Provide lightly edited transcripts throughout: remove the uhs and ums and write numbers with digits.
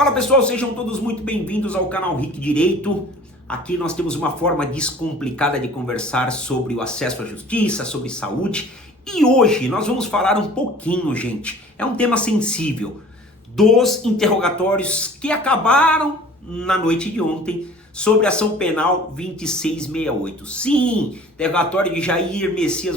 Fala pessoal, sejam todos muito bem-vindos ao canal Rick Direito. Aqui nós temos uma forma descomplicada de conversar sobre o acesso à justiça, sobre saúde. E hoje nós vamos falar um pouquinho, gente, é um tema sensível, dos interrogatórios que acabaram na noite de ontem sobre a ação penal 2668. Sim, interrogatório de Jair Messias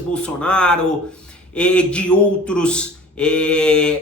Bolsonaro, de outros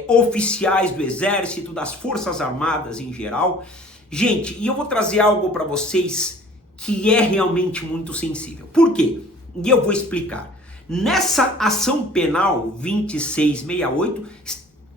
oficiais do Exército, das Forças Armadas em geral. Gente, e eu vou trazer algo para vocês que é realmente muito sensível. Por quê? E eu vou explicar. Nessa ação penal 2668,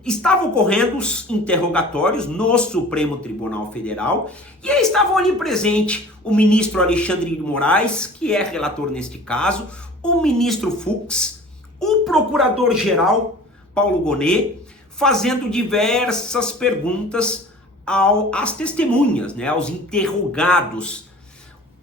estavam ocorrendo os interrogatórios no Supremo Tribunal Federal e aí estavam ali presente o ministro Alexandre de Moraes, que é relator neste caso, o ministro Fux, o procurador-geral Paulo Gonet, fazendo diversas perguntas às testemunhas, né, aos interrogados.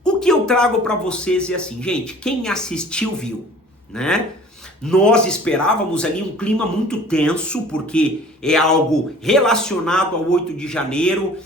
O que eu trago para vocês é assim, gente, quem assistiu viu, né? Nós esperávamos ali um clima muito tenso, porque é algo relacionado ao 8 de janeiro,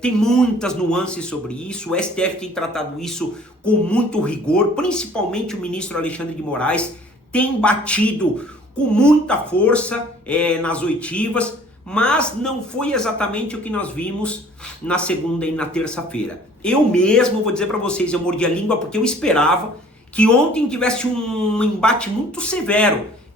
tem muitas nuances sobre isso, o STF tem tratado isso com muito rigor, principalmente o ministro Alexandre de Moraes tem batido com muita força nas oitivas, mas não foi exatamente o que nós vimos na segunda e na terça-feira. Eu mesmo, vou dizer para vocês, eu mordi a língua porque eu esperava que ontem tivesse um embate muito severo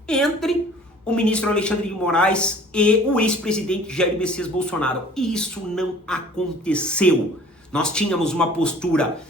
entre o ministro Alexandre de Moraes e o ex-presidente Jair Messias Bolsonaro. E isso não aconteceu. Nós tínhamos uma postura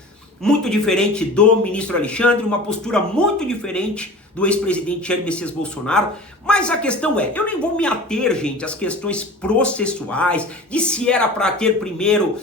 muito diferente do ministro Alexandre, uma postura muito diferente do ex-presidente Jair Messias Bolsonaro, mas a questão é, eu nem vou me ater, gente, às questões processuais, de se era para ter primeiro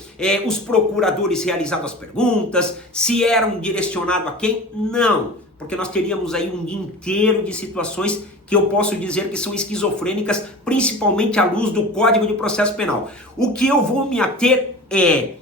os procuradores realizado as perguntas, se eram direcionado a quem, não, porque nós teríamos aí um dia inteiro de situações que eu posso dizer que são esquizofrênicas, principalmente à luz do Código de Processo Penal. O que eu vou me ater é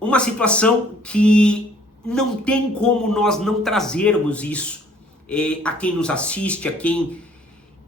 uma situação que não tem como nós não trazermos isso a quem nos assiste, a quem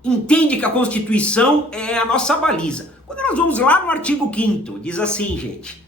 entende que a Constituição é a nossa baliza. Quando nós vamos lá no artigo 5º, diz assim, gente,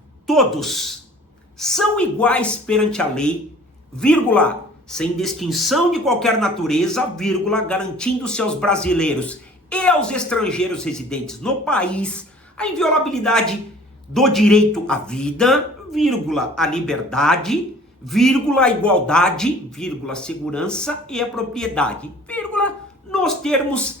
todos são iguais perante a lei, vírgula, sem distinção de qualquer natureza, vírgula, garantindo-se aos brasileiros e aos estrangeiros residentes no país a inviolabilidade do direito à vida, vírgula, à liberdade, vírgula, a igualdade, vírgula, segurança e a propriedade, vírgula, nos termos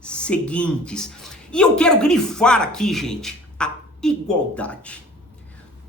seguintes. E eu quero grifar aqui, gente, a igualdade.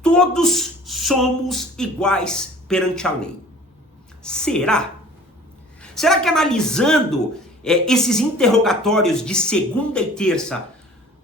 Todos somos iguais perante a lei. Será? Será que analisando esses interrogatórios de segunda e terça,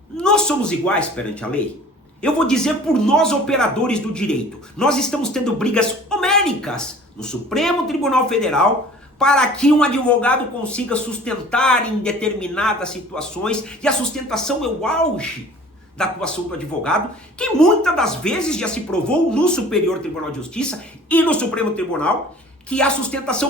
nós somos iguais perante a lei? Eu vou dizer por nós operadores do direito, nós estamos tendo brigas homéricas no Supremo Tribunal Federal para que um advogado consiga sustentar em determinadas situações, e a sustentação é o auge da atuação do advogado, que muitas das vezes já se provou no Superior Tribunal de Justiça e no Supremo Tribunal, que a sustentação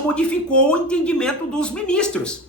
modificou o entendimento dos ministros.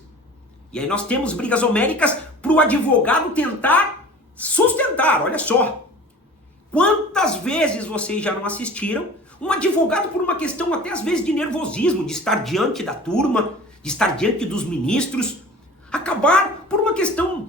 E aí nós temos brigas homéricas para o advogado tentar sustentar, olha só. Quantas vezes vocês já não assistiram um advogado por uma questão até às vezes de nervosismo, de estar diante da turma, de estar diante dos ministros, acabar por uma questão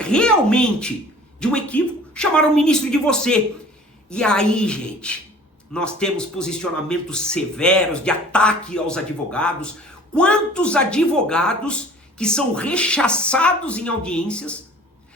realmente de um equívoco, chamaram o ministro de você. E aí, gente, nós temos posicionamentos severos de ataque aos advogados. Quantos advogados que são rechaçados em audiências,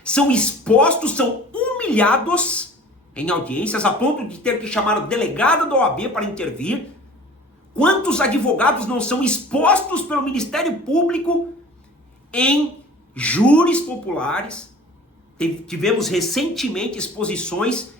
são expostos, são humilhados em audiências, a ponto de ter que chamar o delegado da OAB para intervir? Quantos advogados não são expostos pelo Ministério Público em júris populares? Tivemos recentemente exposições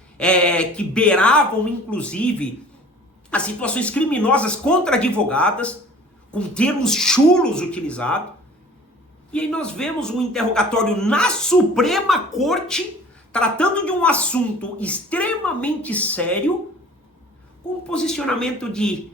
que beiravam, inclusive, as situações criminosas contra advogadas, com termos chulos utilizados. E aí nós vemos um interrogatório na Suprema Corte, tratando de um assunto extremamente sério, com um posicionamento de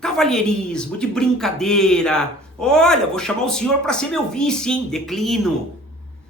cavalheirismo, de brincadeira. Olha, vou chamar o senhor para ser meu vice, hein? Declino.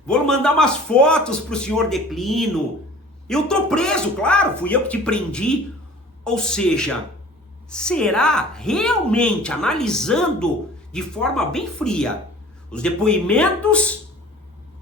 Vou mandar umas fotos para o senhor, declino. Eu tô preso, claro, fui eu que te prendi. Ou seja, será realmente, analisando de forma bem fria os depoimentos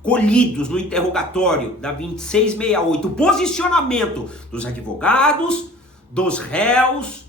colhidos no interrogatório da 2668, o posicionamento dos advogados, dos réus,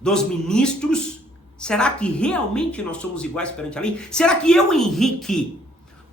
dos ministros, será que realmente nós somos iguais perante a lei? Será que eu, Henrique,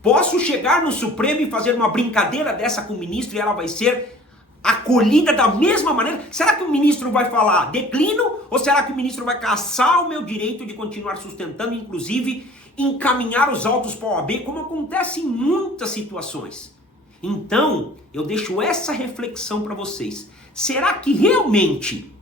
posso chegar no Supremo e fazer uma brincadeira dessa com o ministro e ela vai ser acolhida da mesma maneira? Será que o ministro vai falar declino? Ou será que o ministro vai caçar o meu direito de continuar sustentando, inclusive encaminhar os autos para a OAB, como acontece em muitas situações? Então, eu deixo essa reflexão para vocês. Será que realmente,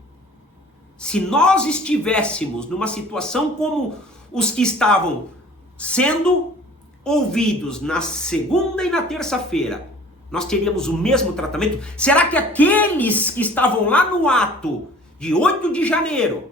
se nós estivéssemos numa situação como os que estavam sendo ouvidos na segunda e na terça-feira, nós teríamos o mesmo tratamento? Será que aqueles que estavam lá no ato de 8 de janeiro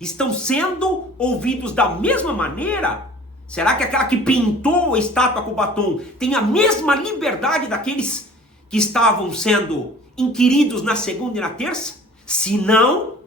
estão sendo ouvidos da mesma maneira? Será que aquela que pintou a estátua com o batom tem a mesma liberdade daqueles que estavam sendo inquiridos na segunda e na terça? Se não,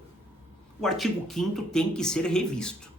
o artigo 5º tem que ser revisto.